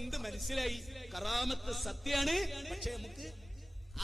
എന്ത് മനസ്സിലായി? കറാമത്ത് സത്യാണ്, പക്ഷെ നമുക്ക്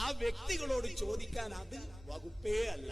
ആ വ്യക്തികളോട് ചോദിക്കാൻ അത് വകുപ്പേ അല്ല.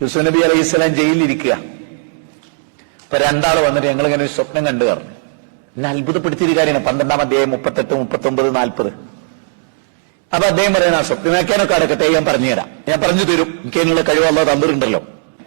യൂസുഫ് നബി അലൈഹി സ്വലാം ജയിലിലിരിക്കുക. ഇപ്പൊ രണ്ടാള് വന്നിട്ട് ഞങ്ങൾ ഇങ്ങനെ ഒരു സ്വപ്നം കണ്ടു പറഞ്ഞു. എന്നെ അത്ഭുതപ്പെടുത്തിയൊരു കാര്യമാണ്. 12-ാം അധ്യായം 38, 39, 40. അപ്പൊ അദ്ദേഹം പറയുന്ന ആ സ്വപ്നമാക്കാനൊക്കെ അടക്കട്ടെ, ഞാൻ പറഞ്ഞുതരാം. ഞാൻ പറഞ്ഞു തരും, എനിക്കതിനുള്ള കഴിവ് അല്ലാതെ തന്നിട്ടുണ്ടല്ലോ.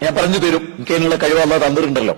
ഞാൻ പറഞ്ഞു തരും, എനിക്കതിനുള്ള കഴിവ് അല്ലാതെ തന്നിട്ടുണ്ടല്ലോ.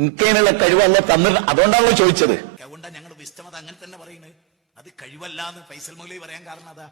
എനിക്കതിനുള്ള കഴിവ് അല്ലാതെ തന്നിട്ട് അതുകൊണ്ടാണല്ലോ ചോദിച്ചത്. അതുകൊണ്ടാണ് ഞങ്ങൾ വിസ്തമത അങ്ങനെ തന്നെ പറയുന്നത്. അത് കഴിവല്ല എന്ന് ഫൈസൽ മൗലവി പറയാൻ കാരണം അതാ.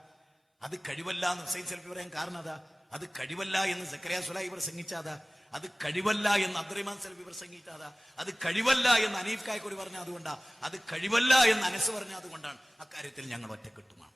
അത് കഴിവല്ല എന്ന് ഹുസൈൻ സലഫി പറയാൻ കാരണം അതാ. അത് കഴിവല്ല എന്ന് സക്കറിയ സുലൈഹി പ്രസംഗിച്ചാതാ. അത് കഴിവല്ല എന്ന് അബ്ദുറഹ്മാൻ സലഫി പ്രസംഗിച്ചാതാ. അത് കഴിവല്ല എന്ന് അനീഫ് കായ്ക്കുറി പറഞ്ഞ അതുകൊണ്ടാ. അത് കഴിവല്ല എന്ന് അനസ് പറഞ്ഞ അതുകൊണ്ടാണ്. അക്കാര്യത്തിൽ ഞങ്ങൾ ഒറ്റക്കെട്ടുമാണ്.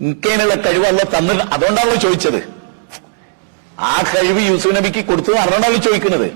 എനിക്കതിനുള്ള കഴിവ് അല്ലാതെ തന്നിട്ട് അതുകൊണ്ടാണല്ലോ ചോദിച്ചത്. ആ കഴിവ് യൂസുഫ് നബിക്ക് കൊടുത്തത് അതുകൊണ്ടാണല്ലോ ചോദിക്കുന്നത്.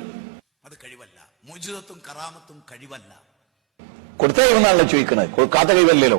അത് കഴിവല്ല. മുജിദത്തും കറാമത്തും കഴിവല്ല. കൊടുത്ത കഴിവെന്നാണല്ലോ ചോദിക്കുന്നത്, കൊടുക്കാത്ത കഴിവല്ലല്ലോ.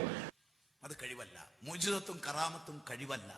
അത് കഴിവല്ല. മുജിദത്തും കറാമത്തും കഴിവല്ല.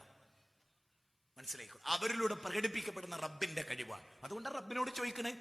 മനസ്സിലായിക്കോ? അവരിലൂടെ പ്രകടിപ്പിക്കപ്പെടുന്ന റബ്ബിന്റെ കഴിവാണ്. അതുകൊണ്ടാണ് റബ്ബിനോട് ചോദിക്കണേ.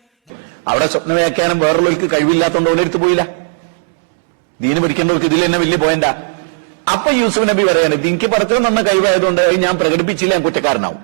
അവിടെ സ്വപ്ന വ്യാഖ്യാനം വേറുള്ളവർക്ക് കഴിവില്ലാത്തതുകൊണ്ട് അവിടെ എടുത്തു പോയില്ല. ദീന് പഠിക്കേണ്ടവർക്ക് ഇതിൽ തന്നെ വലിയ പോയിന്റാ. അപ്പൊ യൂസുഫ് നബി പറയാണ്, എനിക്ക് പടച്ചവൻ തന്ന കഴിവായതുകൊണ്ട് ഞാൻ പ്രകടിപ്പിച്ചില്ല, ഞാൻ കുറ്റക്കാരനാവും.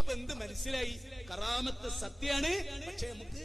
അപ്പൊ എന്ത് മനസ്സിലായി? കറാമത്ത് സത്യാണ്, പക്ഷെ നമുക്ക്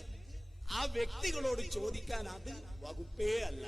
ആ വ്യക്തികളോട് ചോദിക്കാൻ അത് വകുപ്പേ അല്ല.